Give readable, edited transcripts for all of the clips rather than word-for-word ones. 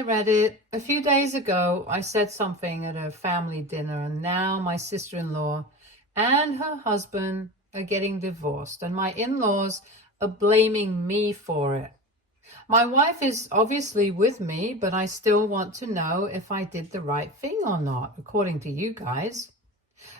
Hi Reddit. A few days ago, I said something at a family dinner, and now my sister-in-law and her husband are getting divorced, and my in-laws are blaming me for it. My wife is obviously with me, but I still want to know if I did the right thing or not, according to you guys.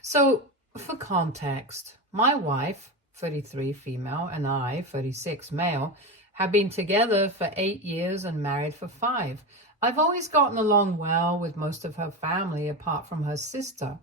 So, for context, my wife, 33 female, and I, 36 male, have been together for 8 years and married for 5. I've always gotten along well with most of her family apart from her sister.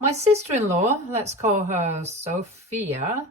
My sister-in-law, let's call her Sophia,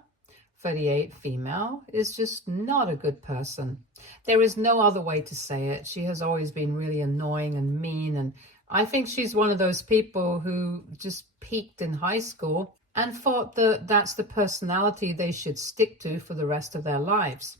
38 female, is just not a good person. There is no other way to say it. She has always been really annoying and mean, and I think she's one of those people who just peaked in high school and thought that that's the personality they should stick to for the rest of their lives.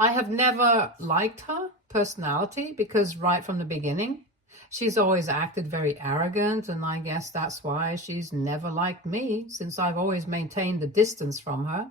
I have never liked her personality because right from the beginning, she's always acted very arrogant, and I guess that's why she's never liked me, since I've always maintained a distance from her.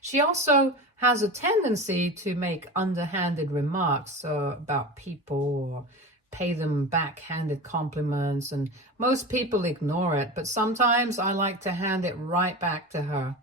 She also has a tendency to make underhanded remarks about people or pay them backhanded compliments, and most people ignore it, but sometimes I like to hand it right back to her.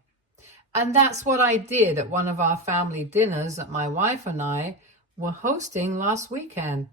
And that's what I did at one of our family dinners that my wife and I were hosting last weekend.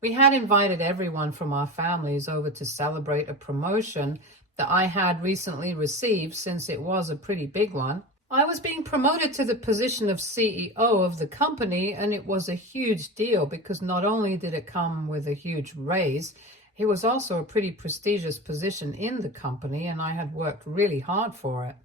We had invited everyone from our families over to celebrate a promotion that I had recently received, since it was a pretty big one. I was being promoted to the position of CEO of the company, and it was a huge deal because not only did it come with a huge raise, it was also a pretty prestigious position in the company, and I had worked really hard for it.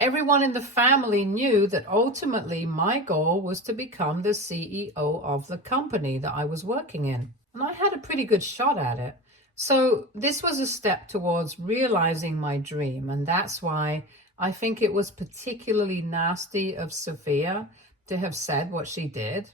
Everyone in the family knew that ultimately my goal was to become the CEO of the company that I was working in, and I had a pretty good shot at it. So this was a step towards realizing my dream, and that's why I think it was particularly nasty of Sophia to have said what she did.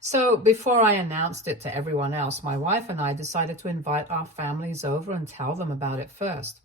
So before I announced it to everyone else, my wife and I decided to invite our families over and tell them about it first.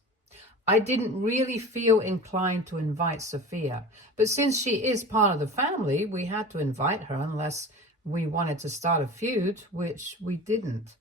I didn't really feel inclined to invite Sophia, but since she is part of the family, we had to invite her unless we wanted to start a feud, which we didn't.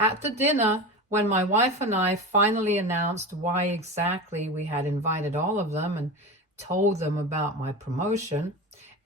At the dinner, when my wife and I finally announced why exactly we had invited all of them and told them about my promotion,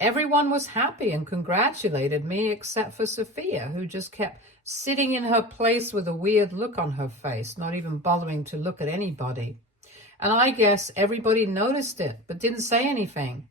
everyone was happy and congratulated me except for Sophia, who just kept sitting in her place with a weird look on her face, not even bothering to look at anybody. And I guess everybody noticed it, but didn't say anything.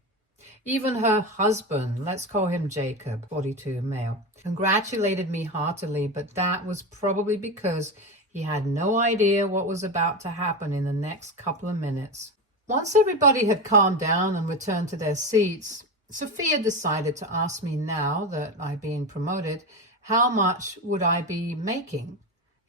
Even her husband, let's call him Jacob, 42 male, congratulated me heartily, but that was probably because he had no idea what was about to happen in the next couple of minutes. Once everybody had calmed down and returned to their seats, Sophia decided to ask me, now that I'd been promoted, how much would I be making?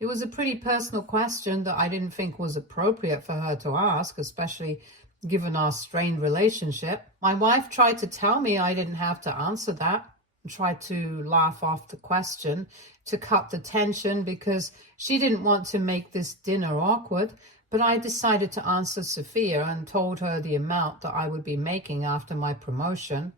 It was a pretty personal question that I didn't think was appropriate for her to ask, especially given our strained relationship. My wife tried to tell me I didn't have to answer that, and tried to laugh off the question to cut the tension because she didn't want to make this dinner awkward, but I decided to answer Sophia and told her the amount that I would be making after my promotion.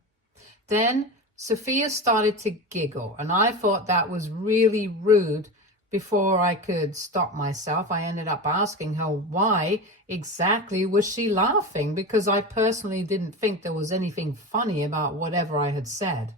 Then Sophia started to giggle, and I thought that was really rude. Before I could stop myself, I ended up asking her why exactly was she laughing, because I personally didn't think there was anything funny about whatever I had said.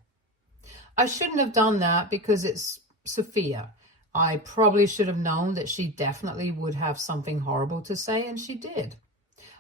I shouldn't have done that because it's Sophia. I probably should have known that she definitely would have something horrible to say, and she did.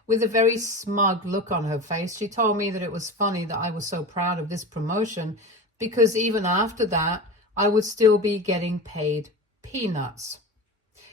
With a very smug look on her face, she told me that it was funny that I was so proud of this promotion because even after that, I would still be getting paid peanuts.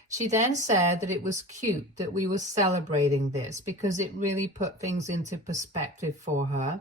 She then said that it was cute that we were celebrating this because it really put things into perspective for her,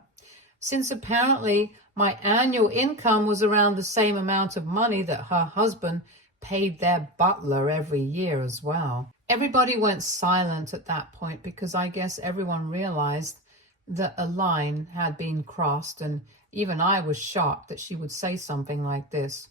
since apparently my annual income was around the same amount of money that her husband paid their butler every year as well. Everybody went silent at that point because I guess everyone realized that a line had been crossed, and even I was shocked that she would say something like this.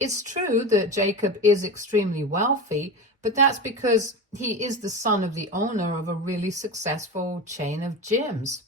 It's true that Jacob is extremely wealthy, but that's because he is the son of the owner of a really successful chain of gyms.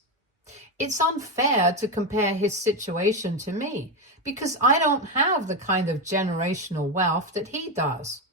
It's unfair to compare his situation to me because I don't have the kind of generational wealth that he does.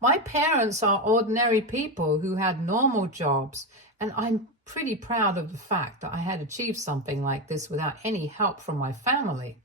My parents are ordinary people who had normal jobs, and I'm pretty proud of the fact that I had achieved something like this without any help from my family.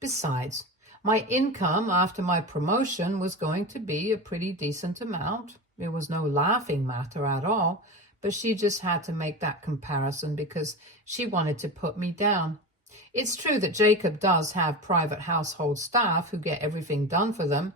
Besides, my income after my promotion was going to be a pretty decent amount. It was no laughing matter at all, but she just had to make that comparison because she wanted to put me down. It's true that Jacob does have private household staff who get everything done for them,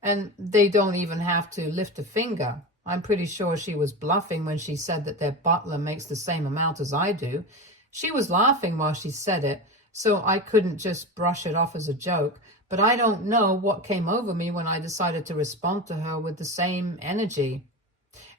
and they don't even have to lift a finger. I'm pretty sure she was bluffing when she said that their butler makes the same amount as I do. She was laughing while she said it, so I couldn't just brush it off as a joke, but I don't know what came over me when I decided to respond to her with the same energy.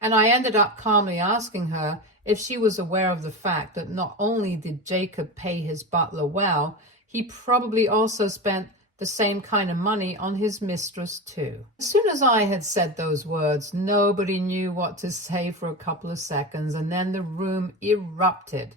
And I ended up calmly asking her if she was aware of the fact that not only did Jacob pay his butler well, he probably also spent the same kind of money on his mistress too. As soon as I had said those words, nobody knew what to say for a couple of seconds, and then the room erupted.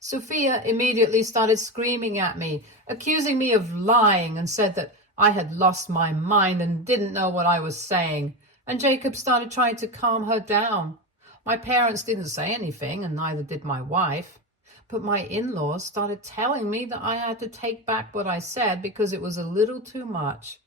Sophia immediately started screaming at me, accusing me of lying, and said that I had lost my mind and didn't know what I was saying. And Jacob started trying to calm her down. My parents didn't say anything, and neither did my wife. But my in-laws started telling me that I had to take back what I said because it was a little too much.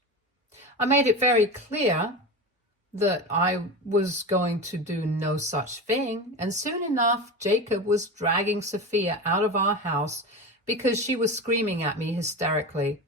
I made it very clear that I was going to do no such thing, and soon enough Jacob was dragging Sophia out of our house because she was screaming at me hysterically.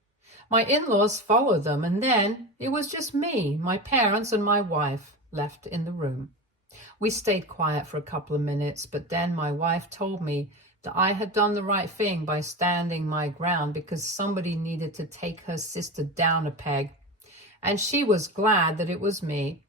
My in-laws followed them, and then it was just me, my parents, and my wife left in the room. We stayed quiet for a couple of minutes, but then my wife told me that I had done the right thing by standing my ground because somebody needed to take her sister down a peg, and she was glad that it was me.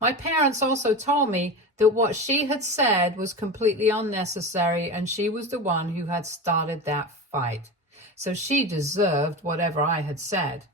My parents also told me that what she had said was completely unnecessary, and she was the one who had started that fight. So she deserved whatever I had said.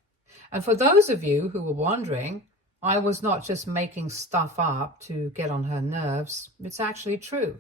And for those of you who were wondering, I was not just making stuff up to get on her nerves. It's actually true.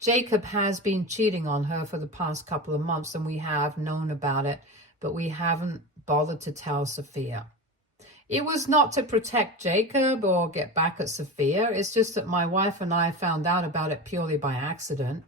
Jacob has been cheating on her for the past couple of months, and we have known about it, but we haven't bothered to tell Sophia. It was not to protect Jacob or get back at Sophia. It's just that my wife and I found out about it purely by accident.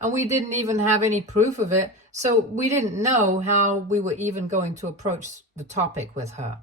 And we didn't even have any proof of it, so we didn't know how we were even going to approach the topic with her.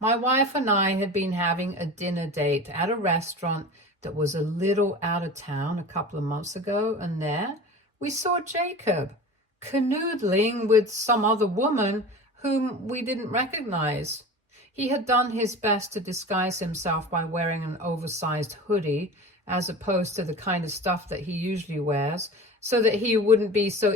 My wife and I had been having a dinner date at a restaurant that was a little out of town a couple of months ago, and there we saw Jacob canoodling with some other woman whom we didn't recognize. He had done his best to disguise himself by wearing an oversized hoodie as opposed to the kind of stuff that he usually wears, so that he wouldn't be so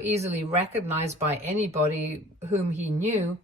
easily recognized by anybody whom he knew.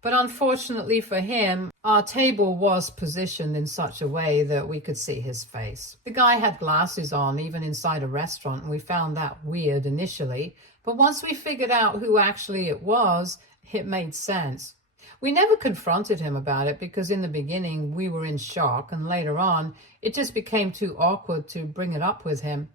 But unfortunately for him, our table was positioned in such a way that we could see his face. The guy had glasses on even inside a restaurant, and we found that weird initially, but once we figured out who actually it was, it made sense. We never confronted him about it because in the beginning we were in shock, and later on it just became too awkward to bring it up with him.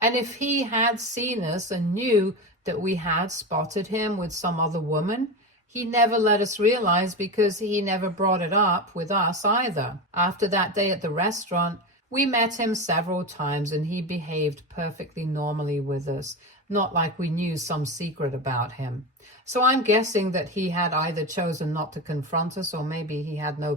And if he had seen us and knew that we had spotted him with some other woman, he never let us realize because he never brought it up with us either. After that day at the restaurant, we met him several times and he behaved perfectly normally with us, not like we knew some secret about him. So I'm guessing that he had either chosen not to confront us or maybe he had no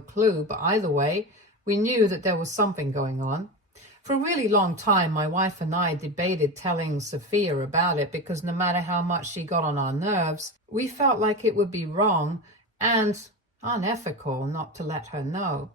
clue, but either way, we knew that there was something going on. For a really long time, my wife and I debated telling Sophia about it because no matter how much she got on our nerves, we felt like it would be wrong and unethical not to let her know.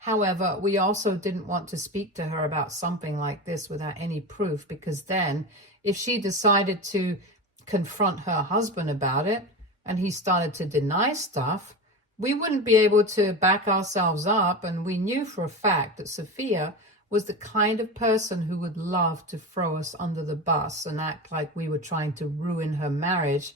However, we also didn't want to speak to her about something like this without any proof, because then if she decided to confront her husband about it and he started to deny stuff, we wouldn't be able to back ourselves up. And we knew for a fact that Sophia was the kind of person who would love to throw us under the bus and act like we were trying to ruin her marriage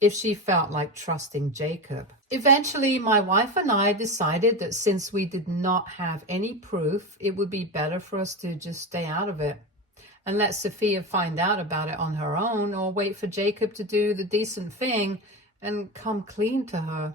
if she felt like trusting Jacob. Eventually, my wife and I decided that since we did not have any proof, it would be better for us to just stay out of it. and let Sophia find out about it on her own, or wait for Jacob to do the decent thing and come clean to her.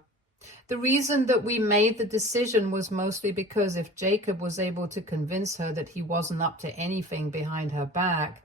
The reason that we made the decision was mostly because if Jacob was able to convince her that he wasn't up to anything behind her back,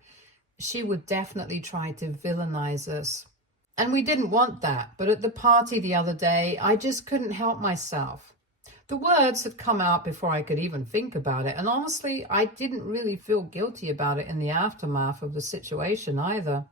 she would definitely try to villainize us. And we didn't want that, but at the party the other day, I just couldn't help myself. The words had come out before I could even think about it, and honestly, I didn't really feel guilty about it in the aftermath of the situation either.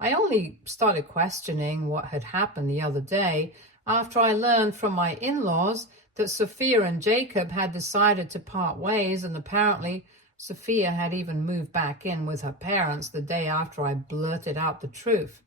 I only started questioning what had happened the other day after I learned from my in-laws that Sophia and Jacob had decided to part ways, and apparently Sophia had even moved back in with her parents the day after I blurted out the truth.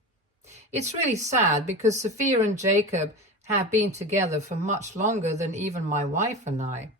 It's really sad because Sophia and Jacob have been together for much longer than even my wife and I.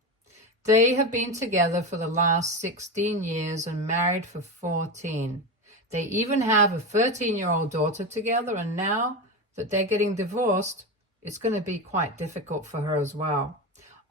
They have been together for the last 16 years and married for 14. They even have a 13-year-old daughter together, and now that they're getting divorced, it's going to be quite difficult for her as well.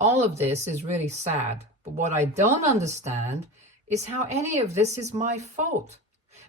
All of this is really sad, but what I don't understand is how any of this is my fault.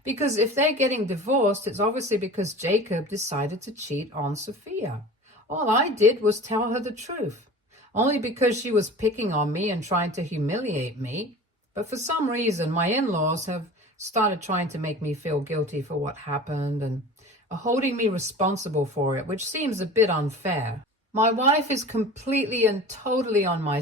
Because if they're getting divorced, it's obviously because Jacob decided to cheat on Sophia. All I did was tell her the truth, only because she was picking on me and trying to humiliate me. But for some reason, my in-laws have started trying to make me feel guilty for what happened and are holding me responsible for it, which seems a bit unfair. My wife is completely and totally on my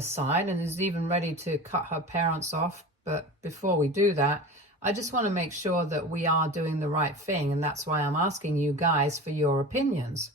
side and is even ready to cut her parents off. But before we do that, I just want to make sure that we are doing the right thing, and that's why I'm asking you guys for your opinions.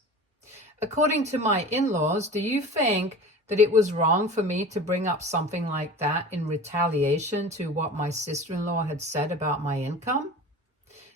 According to my in-laws, do you think that it was wrong for me to bring up something like that in retaliation to what my sister-in-law had said about my income?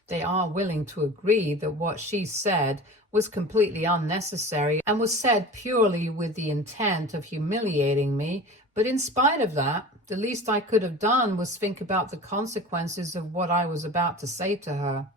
They are willing to agree that what she said was completely unnecessary and was said purely with the intent of humiliating me. But in spite of that, the least I could have done was think about the consequences of what I was about to say to her.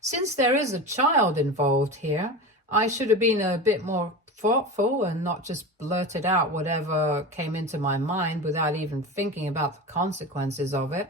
Since there is a child involved here, I should have been a bit more thoughtful and not just blurted out whatever came into my mind without even thinking about the consequences of it,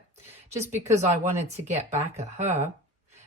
just because I wanted to get back at her.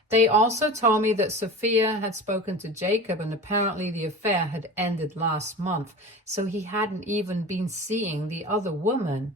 They also told me that Sophia had spoken to Jacob, and apparently the affair had ended last month, so he hadn't even been seeing the other woman.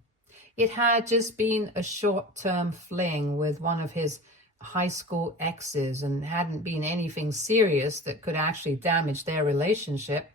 It had just been a short-term fling with one of his high school exes and hadn't been anything serious that could actually damage their relationship,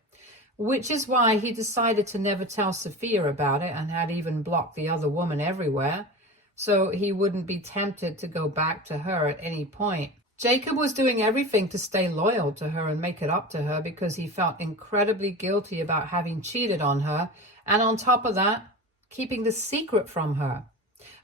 which is why he decided to never tell Sophia about it and had even blocked the other woman everywhere, so he wouldn't be tempted to go back to her at any point. Jacob was doing everything to stay loyal to her and make it up to her because he felt incredibly guilty about having cheated on her, and on top of that, keeping the secret from her.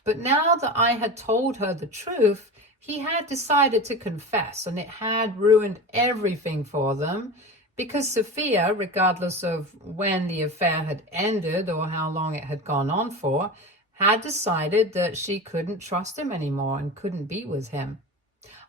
But now that I had told her the truth, he had decided to confess, and it had ruined everything for them because Sophia, regardless of when the affair had ended or how long it had gone on for, had decided that she couldn't trust him anymore and couldn't be with him.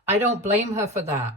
I don't blame her for that.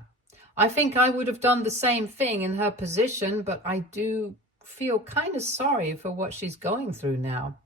I think I would have done the same thing in her position, but I do feel kind of sorry for what she's going through now.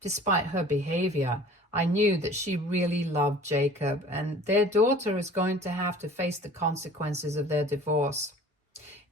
Despite her behavior, I knew that she really loved Jacob, and their daughter is going to have to face the consequences of their divorce.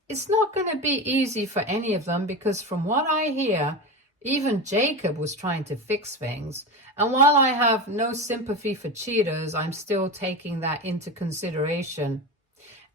It's not going to be easy for any of them because from what I hear, even Jacob was trying to fix things. And while I have no sympathy for cheaters, I'm still taking that into consideration.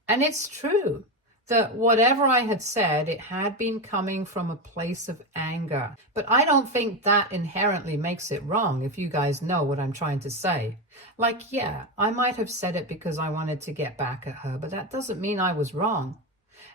And it's true that whatever I had said, it had been coming from a place of anger. But I don't think that inherently makes it wrong, if you guys know what I'm trying to say. Like, yeah, I might have said it because I wanted to get back at her, but that doesn't mean I was wrong.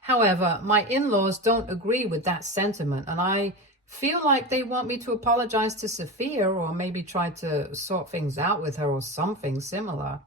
However, my in-laws don't agree with that sentiment, and I feel like they want me to apologize to Sophia or maybe try to sort things out with her or something similar,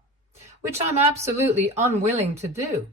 which I'm absolutely unwilling to do.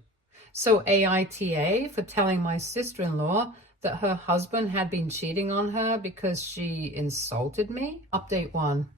So AITA for telling my sister-in-law that her husband had been cheating on her because she insulted me. Update 1.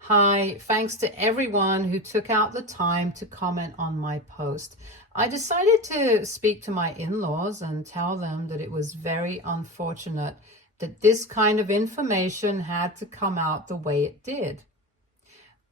Hi, thanks to everyone who took out the time to comment on my post. I decided to speak to my in-laws and tell them that it was very unfortunate that this kind of information had to come out the way it did.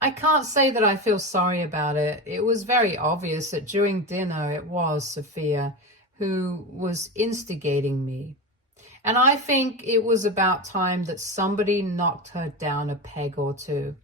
I can't say that I feel sorry about it. It was very obvious that during dinner it was Sophia who was instigating me. And I think it was about time that somebody knocked her down a peg or two.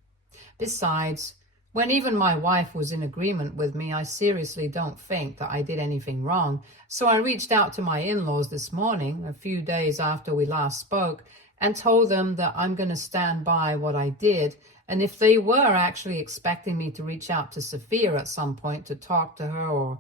Besides, when even my wife was in agreement with me, I seriously don't think that I did anything wrong. So I reached out to my in-laws this morning, a few days after we last spoke, and told them that I'm going to stand by what I did. And if they were actually expecting me to reach out to Sophia at some point to talk to her or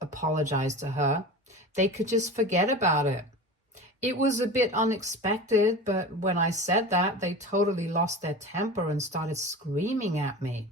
apologize to her, they could just forget about it. It was a bit unexpected, but when I said that, they totally lost their temper and started screaming at me,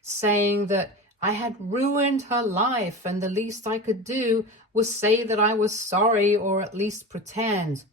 saying that I had ruined her life and the least I could do was say that I was sorry or at least pretend.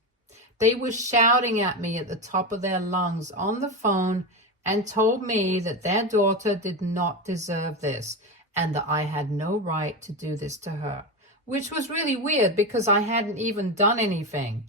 They were shouting at me at the top of their lungs on the phone and told me that their daughter did not deserve this and that I had no right to do this to her, which was really weird because I hadn't even done anything.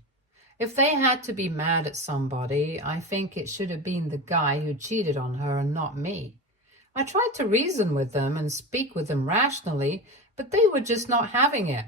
If they had to be mad at somebody, I think it should have been the guy who cheated on her and not me. I tried to reason with them and speak with them rationally, but they were just not having it.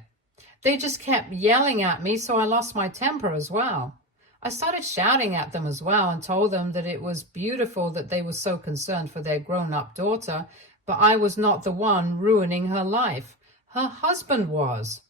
They just kept yelling at me, so I lost my temper as well. I started shouting at them as well and told them that it was beautiful that they were so concerned for their grown-up daughter, but I was not the one ruining her life. Her husband was.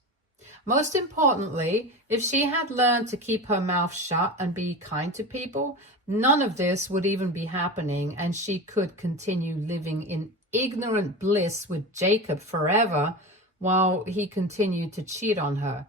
Most importantly, if she had learned to keep her mouth shut and be kind to people, none of this would even be happening, and she could continue living in ignorant bliss with Jacob forever while he continued to cheat on her.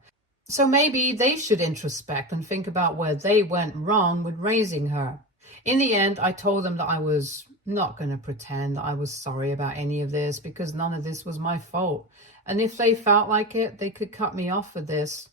So maybe they should introspect and think about where they went wrong with raising her. In the end, I told them that I was not going to pretend that I was sorry about any of this because none of this was my fault. And if they felt like it, they could cut me off for this.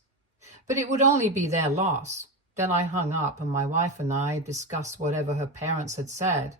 But it would only be their loss. Then I hung up and my wife and I discussed whatever her parents had said.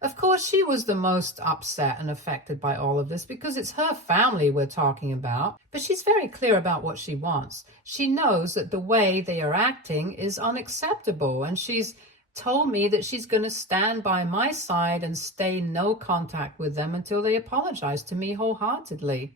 Of course, she was the most upset and affected by all of this because it's her family we're talking about. But she's very clear about what she wants. She knows that the way they are acting is unacceptable, and she's told me that she's going to stand by my side and stay no contact with them until they apologize to me wholeheartedly.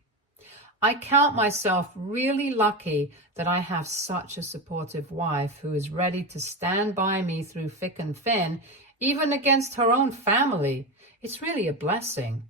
I count myself really lucky that I have such a supportive wife who is ready to stand by me through thick and thin, even against her own family. It's really a blessing.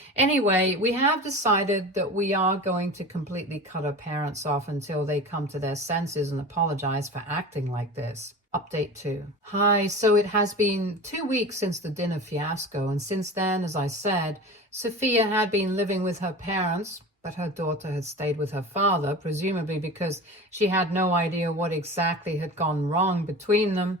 Anyway, we have decided that we are going to completely cut our parents off until they come to their senses and apologize for acting like this. Update 2. Hi, so it has been 2 weeks since the dinner fiasco, and since then, as I said, Sophia had been living with her parents, but her daughter had stayed with her father, presumably because she had no idea what exactly had gone wrong between them.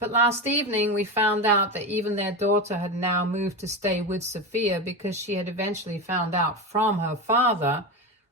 But last evening, we found out that even their daughter had now moved to stay with Sophia because she had eventually found out from her father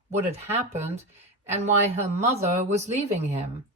what had happened and why her mother was leaving him.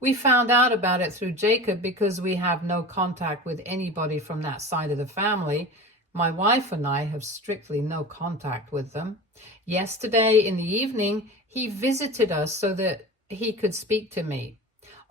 We found out about it through Jacob because we have no contact with anybody from that side of the family. My wife and I have strictly no contact with them. Yesterday in the evening, he visited us so that he could speak to me.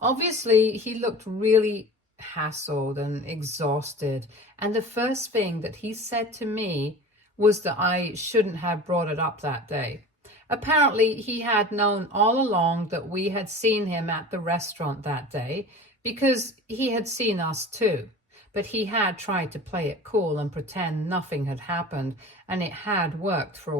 Obviously, he looked really hassled and exhausted, and the first thing that he said to me was that I shouldn't have brought it up that day. Apparently, he had known all along that we had seen him at the restaurant that day because he had seen us too. But he had tried to play it cool and pretend nothing had happened, and it had worked for a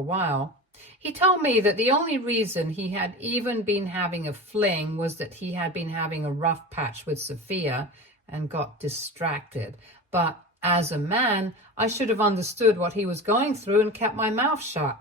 while. He told me that the only reason he had even been having a fling was that he had been having a rough patch with Sophia and got distracted. But as a man, I should have understood what he was going through and kept my mouth shut.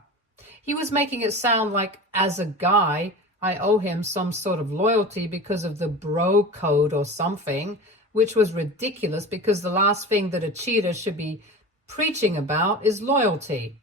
He was making it sound like, as a guy, I owe him some sort of loyalty because of the bro code or something, which was ridiculous because the last thing that a cheater should be preaching about is loyalty.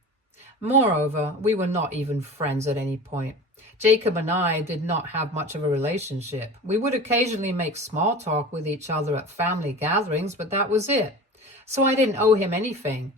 Moreover, we were not even friends at any point. Jacob and I did not have much of a relationship. We would occasionally make small talk with each other at family gatherings, but that was it. So I didn't owe him anything.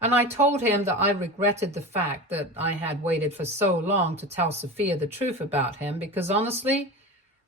And I told him that I regretted the fact that I had waited for so long to tell Sophia the truth about him because honestly,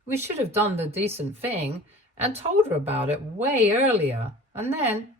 we should have done the decent thing and told her about it way earlier. And then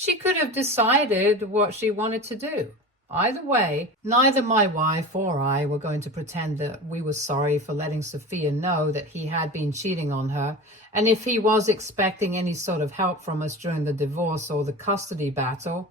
She could have decided what she wanted to do. Either way, neither my wife or I were going to pretend that we were sorry for letting Sophia know that he had been cheating on her, and if he was expecting any sort of help from us during the divorce or the custody battle,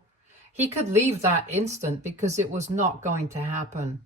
he could leave that instant because it was not going to happen.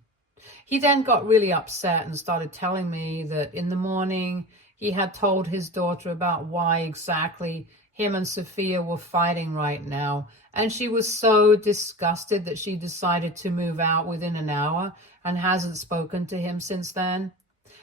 He then got really upset and started telling me that in the morning he had told his daughter about why exactly him and Sophia were fighting right now, and she was so disgusted that she decided to move out within an hour and hasn't spoken to him since then.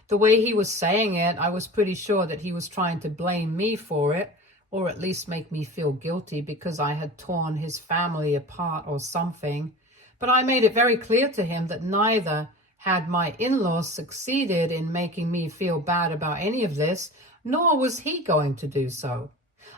The way he was saying it, I was pretty sure that he was trying to blame me for it, or at least make me feel guilty because I had torn his family apart or something. But I made it very clear to him that neither had my in-laws succeeded in making me feel bad about any of this, nor was he going to do so.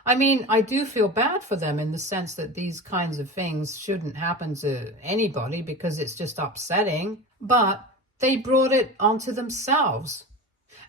I mean, I do feel bad for them in the sense that these kinds of things shouldn't happen to anybody because it's just upsetting, but they brought it onto themselves.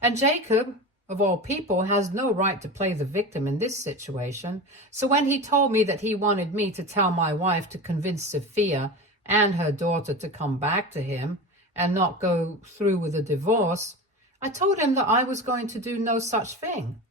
And Jacob, of all people, has no right to play the victim in this situation. So when he told me that he wanted me to tell my wife to convince Sophia and her daughter to come back to him and not go through with a divorce, I told him that I was going to do no such thing.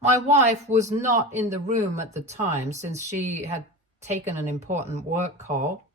My wife was not in the room at the time since she had taken an important work call.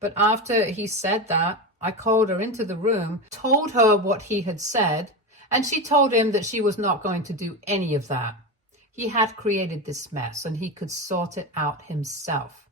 But after he said that, I called her into the room, told her what he had said, and she told him that she was not going to do any of that. He had created this mess and he could sort it out himself.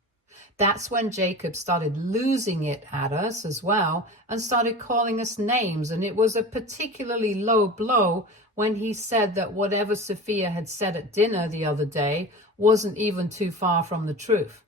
That's when Jacob started losing it at us as well and started calling us names, and it was a particularly low blow when he said that whatever Sophia had said at dinner the other day wasn't even too far from the truth,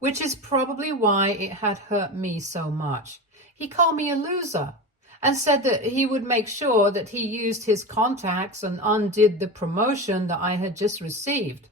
which is probably why it had hurt me so much. He called me a loser and said that he would make sure that he used his contacts and undid the promotion that I had just received.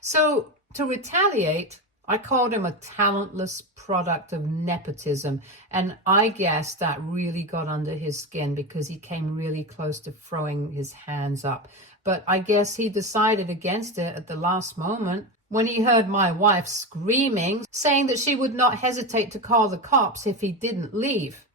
So to retaliate, I called him a talentless product of nepotism, and I guess that really got under his skin because he came really close to throwing his hands up. But I guess he decided against it at the last moment when he heard my wife screaming, saying that she would not hesitate to call the cops if he didn't leave.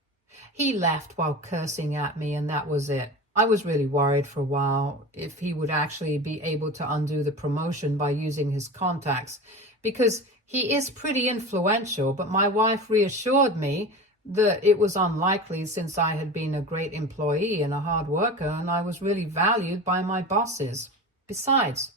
He left while cursing at me, and that was it. I was really worried for a while if he would actually be able to undo the promotion by using his contacts, because he is pretty influential, but my wife reassured me that it was unlikely since I had been a great employee and a hard worker, and I was really valued by my bosses. Besides,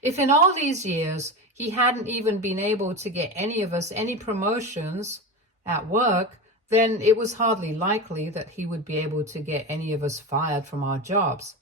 if in all these years he hadn't even been able to get any of us any promotions at work, then it was hardly likely that he would be able to get any of us fired from our jobs.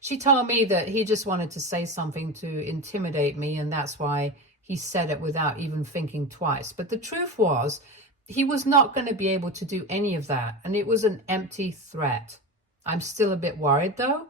She told me that he just wanted to say something to intimidate me, and that's why he said it without even thinking twice. But the truth was, he was not going to be able to do any of that, and it was an empty threat. I'm still a bit worried, though,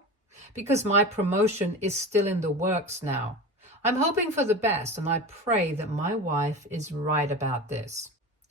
because my promotion is still in the works now. I'm hoping for the best, and I pray that my wife is right about this.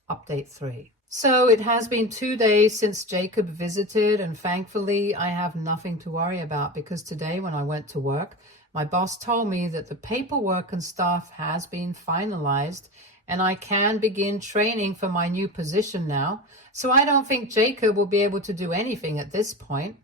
Update 3. So it has been 2 days since Jacob visited, and thankfully I have nothing to worry about because today when I went to work, my boss told me that the paperwork and stuff has been finalized and I can begin training for my new position now. So I don't think Jacob will be able to do anything at this point.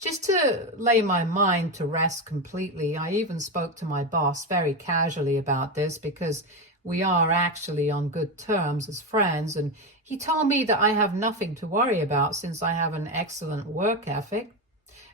Just to lay my mind to rest completely, I even spoke to my boss very casually about this because we are actually on good terms as friends, and he told me that I have nothing to worry about since I have an excellent work ethic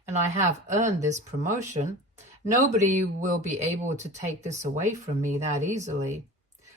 and I have earned this promotion. Nobody will be able to take this away from me that easily.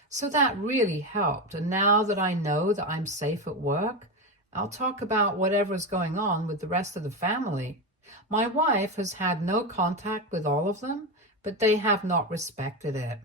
So that really helped. And now that I know that I'm safe at work, I'll talk about whatever is going on with the rest of the family. My wife has had no contact with all of them, but they have not respected it.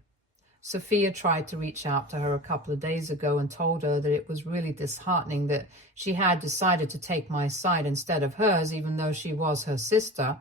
Sophia tried to reach out to her a couple of days ago and told her that it was really disheartening that she had decided to take my side instead of hers, even though she was her sister.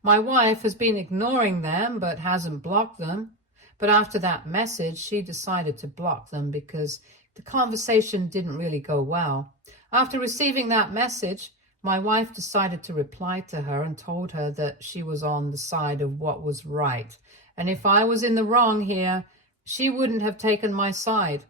My wife has been ignoring them but hasn't blocked them. But after that message, she decided to block them because the conversation didn't really go well. After receiving that message, my wife decided to reply to her and told her that she was on the side of what was right. And if I was in the wrong here, she wouldn't have taken my side.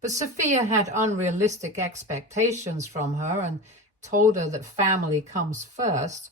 But Sophia had unrealistic expectations from her and told her that family comes first.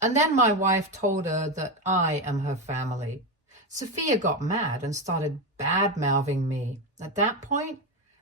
And then my wife told her that I am her family. Sophia got mad and started bad-mouthing me. At that point,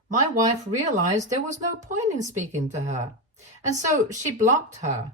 my wife realized there was no point in speaking to her, and so she blocked her.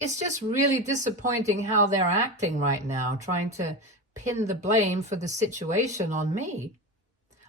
It's just really disappointing how they're acting right now, trying to pin the blame for the situation on me.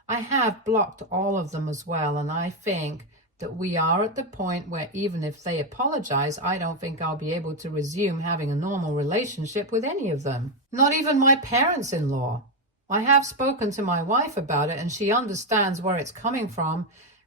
I have blocked all of them as well, and I think that we are at the point where even if they apologize, I don't think I'll be able to resume having a normal relationship with any of them. Not even my parents-in-law. I have spoken to my wife about it, and she understands where it's coming from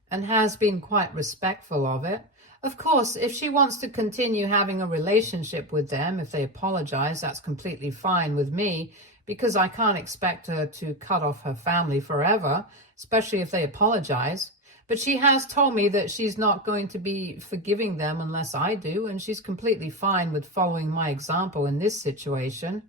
and has been quite respectful of it. Of course, if she wants to continue having a relationship with them, if they apologize, that's completely fine with me, because I can't expect her to cut off her family forever, especially if they apologize. But she has told me that she's not going to be forgiving them unless I do, and she's completely fine with following my example in this situation,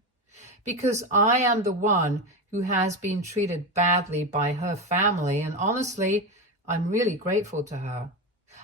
because I am the one who has been treated badly by her family, and honestly, I'm really grateful to her.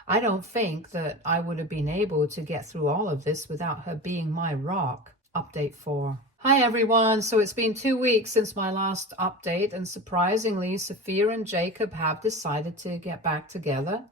I don't think that I would have been able to get through all of this without her being my rock. Update 4. Hi everyone, so it's been 2 weeks since my last update, and surprisingly, Sophia and Jacob have decided to get back together.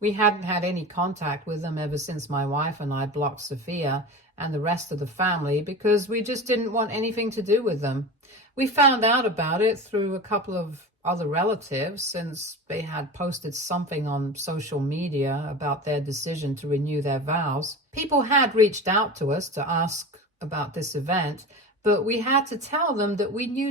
We hadn't had any contact with them ever since my wife and I blocked Sophia and the rest of the family because we just didn't want anything to do with them. We found out about it through a couple of other relatives, since they had posted something on social media about their decision to renew their vows. People had reached out to us to ask about this event, but we had to tell them that we knew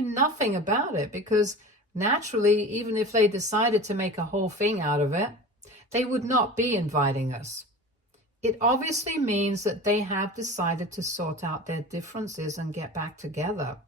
nothing about it because naturally, even if they decided to make a whole thing out of it, they would not be inviting us. It obviously means that they have decided to sort out their differences and get back together.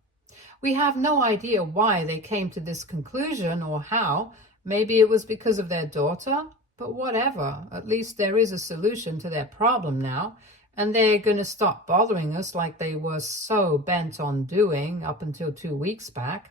We have no idea why they came to this conclusion or how. Maybe it was because of their daughter, but whatever. At least there is a solution to their problem now, and they're going to stop bothering us like they were so bent on doing up until 2 weeks back.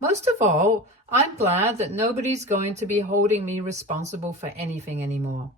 Most of all, I'm glad that nobody's going to be holding me responsible for anything anymore,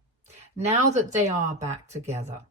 now that they are back together.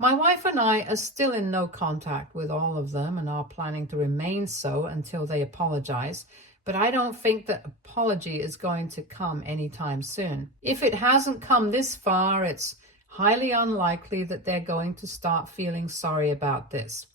My wife and I are still in no contact with all of them and are planning to remain so until they apologize, but I don't think that apology is going to come anytime soon. If it hasn't come this far, it's highly unlikely that they're going to start feeling sorry about this.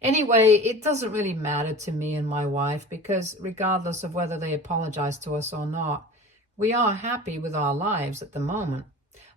Anyway, it doesn't really matter to me and my wife because regardless of whether they apologize to us or not, we are happy with our lives at the moment.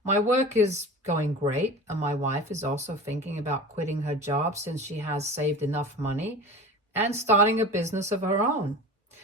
My work is going great, and my wife is also thinking about quitting her job since she has saved enough money and starting a business of her own.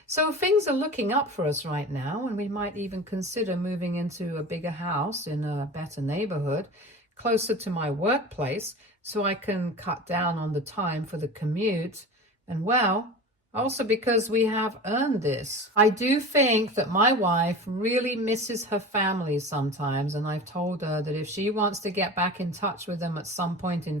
So things are looking up for us right now, and we might even consider moving into a bigger house in a better neighborhood, closer to my workplace, so I can cut down on the time for the commute, and well, also because we have earned this. I do think that my wife really misses her family sometimes, and I've told her that if she wants to get back in touch with them at some point in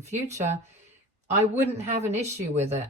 future, I wouldn't have an issue with it.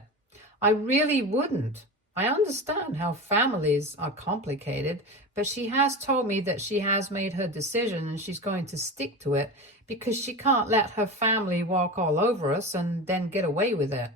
I really wouldn't. I understand how families are complicated, but she has told me that she has made her decision and she's going to stick to it because she can't let her family walk all over us and then get away with it.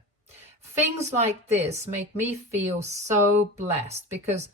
Things like this make me feel so blessed because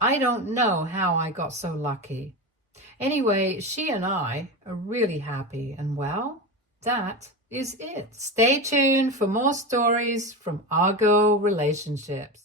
I don't know how I got so lucky. Anyway, she and I are really happy, and well, that is it. Stay tuned for more stories from Argo Relationships.